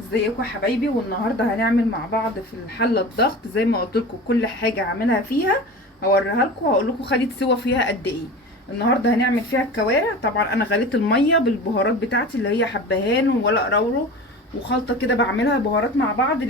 ازيكم يا حبايبي؟ والنهارده هنعمل مع بعض في الحله الضغط زي ما قلت لكم. كل حاجه عاملها فيها هوريها لكم وهقول لكم خليت سوا فيها قد ايه. النهارده هنعمل فيها الكوارع. طبعا انا غليت الميه بالبهارات بتاعتي اللي هي حبهان وورق رورو وخلطه كده، بعملها بهارات مع بعض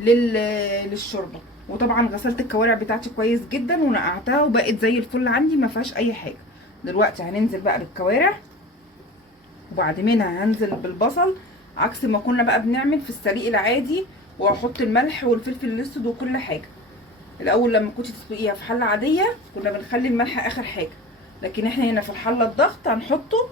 للشوربه. وطبعا غسلت الكوارع بتاعتي كويس جدا ونقعتها وبقت زي الفل عندي، ما فيهاش اي حاجه. دلوقتي هننزل بقى بالكوارع، وبعد منها هنزل بالبصل عكس ما كنا بقى بنعمل في السليق العادي، واحط الملح والفلفل الاسود وكل حاجه. الاول لما كنت تسلقيها في حله عاديه كنا بنخلي الملح اخر حاجه، لكن احنا هنا في الحله الضغط هنحطه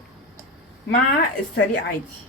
مع السليق عادي.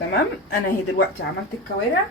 تمام. انا اهي دلوقتي عملت الكوارع.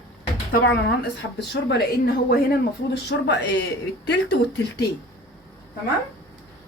طبعا انا هنقص حبه شوربه لان هو هنا المفروض الشوربه التلت والتلتين. تمام.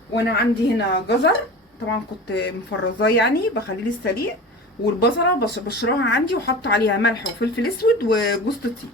وانا عندي هنا جزر، طبعا كنت مفرزاه يعني بخليه للسليق، والبصله بشراها عندي وحط عليها ملح وفلفل اسود وجوز الطيب.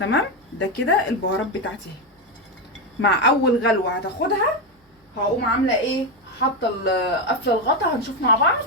تمام. ده كده البهارات بتاعتي. مع اول غلوه هتاخدها هقوم عامله ايه، حاطه قافله الغطا. هنشوف مع بعض،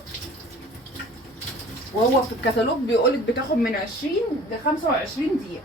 وهو في الكتالوج بيقولك بتاخد من 20 ل 25 دقيقه.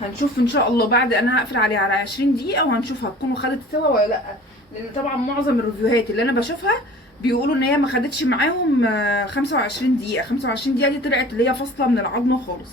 هنشوف ان شاء الله بعد انا هقفل عليها على 20 دقيقه وهنشوف هتكون خدت سوا ولا لا، لان طبعا معظم الريفيوهات اللي انا بشوفها بيقولوا ان هي ما خدتش معاهم 25 دقيقه. 25 دقيقه دي طلعت اللي هي فاصله من العظمه خالص،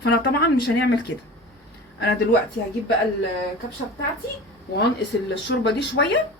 فانا طبعا مش هنعمل كده. انا دلوقتي هجيب بقى الكبشه بتاعتي وهنقص الشوربه دي شويه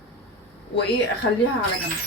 وايه اخليها على جنب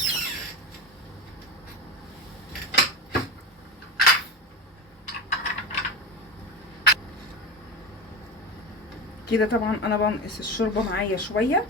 كده. طبعا انا بنقص الشوربه معايا شويه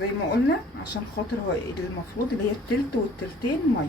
زي ما قلنا عشان خاطر هو المفروض اللي هي التلت والتلتين ميه.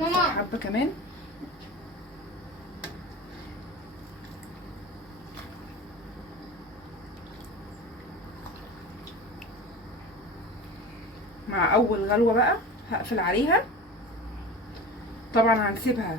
ماما حبه كمان. مع اول غلوه بقى هقفل عليها. طبعا هنسيبها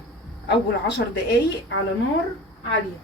اول 10 دقايق على نار عاليه،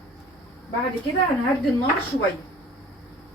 بعد كده هنهدي النار شويه.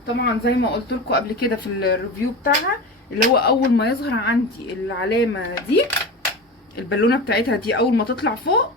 طبعا زي ما قلت لكم قبل كده في الريفيو بتاعها، اللي هو اول ما يظهر عندي العلامه دي، البالونه بتاعتها دي اول ما تطلع فوق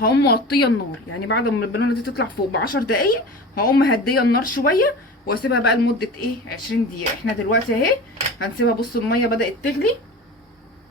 هقوم موطيه النار. يعني بعد ما البالونه دي تطلع فوق ب10 دقايق هقوم مهديه النار شويه واسيبها بقى لمده 20 دقيقه. احنا دلوقتي اهي هنسيبها. بصوا الميه بدات تغلي،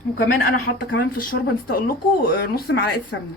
وكمان انا حاطه كمان في الشوربه نسيت اقول لكم نص معلقه سمنه.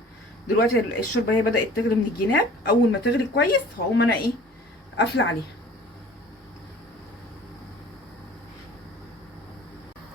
دلوقتي الشوربه هي بدات تغلي من الجناب. اول ما تغلي كويس هقوم انا ايه قافله عليها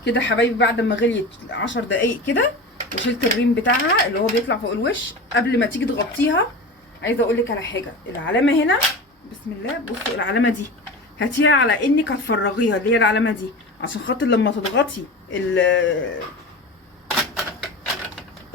كده حبايبي. بعد ما غليت 10 دقايق كده وشلت الريم بتاعها اللي هو بيطلع فوق الوش، قبل ما تيجي تغطيها عايزه اقول لك على حاجه. العلامه هنا بسم الله، بصوا العلامه دي هاتيها على انك هتفرغيها، اللي هي العلامه دي عشان خاطر لما تضغطي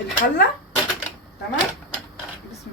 الحله. تمام. بسم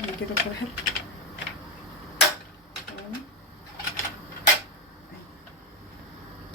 الله كده فتحت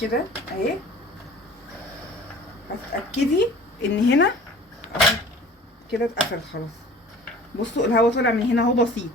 كده اهي. هتتاكدي ان هنا اهو كده اتقفلت خلاص. بصوا الهواء طالع من هنا اهو بسيط.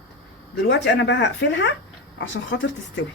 دلوقتي انا بقى هقفلها عشان خاطر تستوي.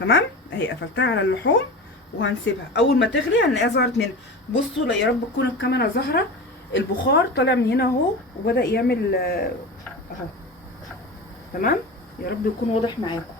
تمام. اهي قفلتها على اللحوم وهنسيبها. اول ما تغلي هنلاقيها ظهرت منها. بصوا لا يا رب تكون الكاميرا ظاهره، البخار طالع من هنا اهو وبدا يعمل اهو. تمام. يا رب يكون واضح معاكم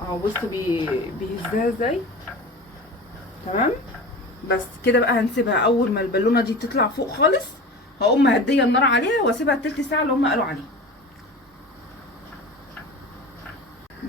اهو. بصوا بيهزها ازاي. تمام. بس كده بقى هنسيبها. اول ما البالونه دي تطلع فوق خالص هقوم مهديه النار عليها واسيبها تلت ساعه اللي هم قالوا عليه.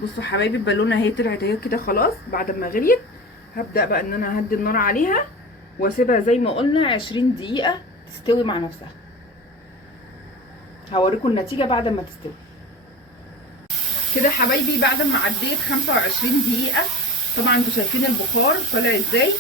بصوا حبايبي البالونه اهي طلعت اهي كده خلاص. بعد ما غليت هبدا بقى ان انا اهدي النار عليها واسيبها زي ما قلنا 20 دقيقه تستوي مع نفسها. هوريكم النتيجه بعد ما تستوي كده حبايبي. بعد ما عديت 25 دقيقه طبعا انتوا شايفين البخار طالع ازاي،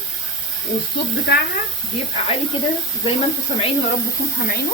والصوت بتاعها بيبقى عالي كده زي ما انتوا سامعينه. يا رب تكونوا سامعينه.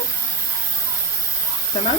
تمام.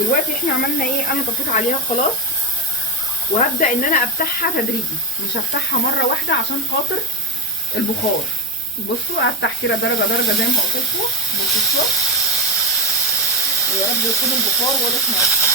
دلوقتي احنا عملنا ايه، انا طفيت عليها خلاص وهبدا ان انا افتحها تدريجي، مش هفتحها مره واحده عشان خاطر البخار. بصوا افتح كده درجه درجه زي ما قلت لكم. بصوا ويا رب يكون البخار واضح معاكم.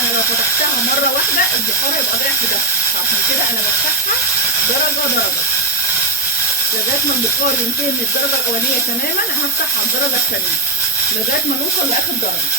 انا لو فتحتها مره واحده البخار هيبقى ضايع في ده، فعشان كده انا بفتحها درجه درجه لغايه ما البخار ينتهي من الدرجه الاولانيه تماما. هفتح على الدرجه الثانيه لغايه ما نوصل لاخر درجه.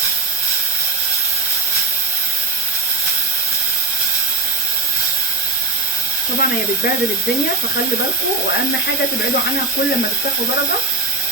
طبعا هي بتبهدل الدنيا، فخلي بالكم، واهم حاجه تبعدوا عنها كل ما تفتحوا درجه،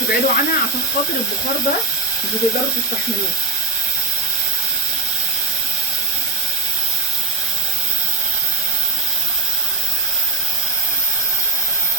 تبعدوا عنها عشان خاطر البخار ده مش هتقدروا تستحملوه.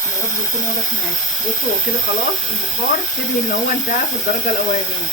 يا رب يكون واضح معاكم. بصوا هو كده خلاص البخار شبه ان هو انتهى في الدرجه الاولانيه.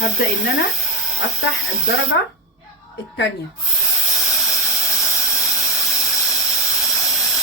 هبدا ان انا افتح الدرجه الثانيه.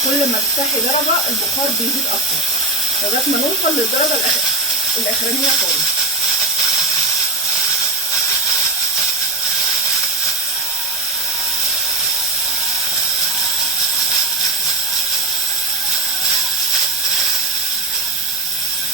كل ما تفتحي درجه البخار بيزيد اكتر لغايه ما نوصل للدرجه الاخرانيه خالص.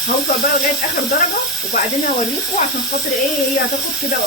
هوصل بقى لغايه اخر درجه وبعدين هوريكم عشان خاطر ايه هي هتاخد كده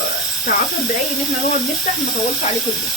بتاع 10 دقايق ان احنا نقعد نفتح، ما اطولش عليكم الفيديو.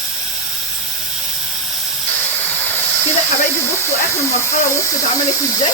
كده حبايبي بصوا اخر مرحله وصلت عملت ازاي.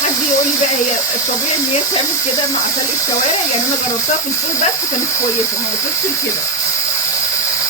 حد يقول لي بقى هي الطبيعي ان هي تعمل كده مع سلق الكوارع؟ يعني انا جربتها في الفول بس كانت كويسه ما وصلتش لكده،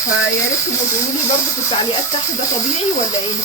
فيا ريت تبقوا تقولوا لي برده في التعليقات تحت ده طبيعي ولا ايه.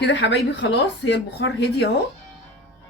كده حبايبي خلاص هي البخار هدي اهو.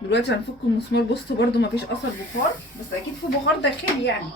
دلوقتي هنفك المسمار. بصوا برده مفيش اثر بخار، بس اكيد في بخار داخلي يعني.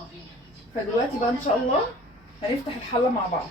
فدلوقتي بقى ان شاء الله هنفتح الحله مع بعض.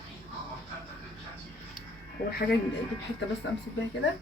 اول حاجه نجيب حته بس امسك بيها كده.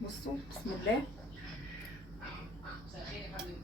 بصوا بسم الله،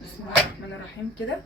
بسم الله الرحمن الرحيم كده.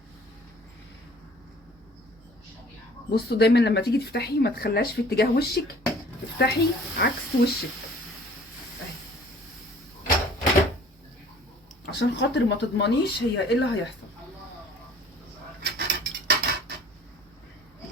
بصوا دايما لما تيجي تفتحي ما تخليهاش في اتجاه وشك، افتحي عكس وشك اهي، عشان خاطر ما تضمنيش هي ايه اللي هيحصل.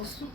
بصوا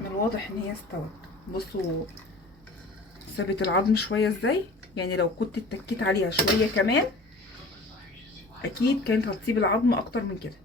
من الواضح ان هي استوت. بصوا سابت العظم شويه ازاي، يعني لو كنت اتكيت عليها شويه كمان اكيد كانت هتسيب العظم اكتر من كده.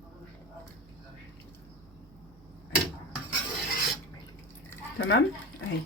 تمام اهي.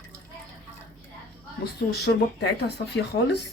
بصوا الشوربه بتاعتها صافيه خالص،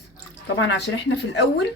طبعا عشان احنا في الاول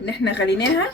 ان احنا غليناها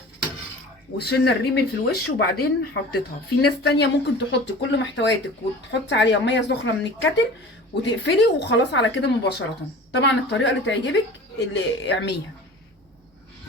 وشلنا الريمن في الوش وبعدين حطيتها. في ناس تانية ممكن تحطي كل محتوياتك وتحطي عليها ميه سخنه من الكتل وتقفلي وخلاص على كده مباشره. طبعا الطريقه اللي تعجبك اللي اعميها.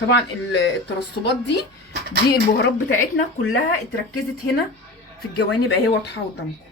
طبعا الترسبات دي البهارات بتاعتنا كلها اتركزت هنا في الجوانب اهي واضحه قدامكم.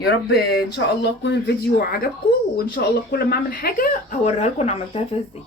يا رب ان شاء الله يكون الفيديو عجبكم، وان شاء الله كل ما اعمل حاجه هوريها لكم انا عملتها فيها ازاي.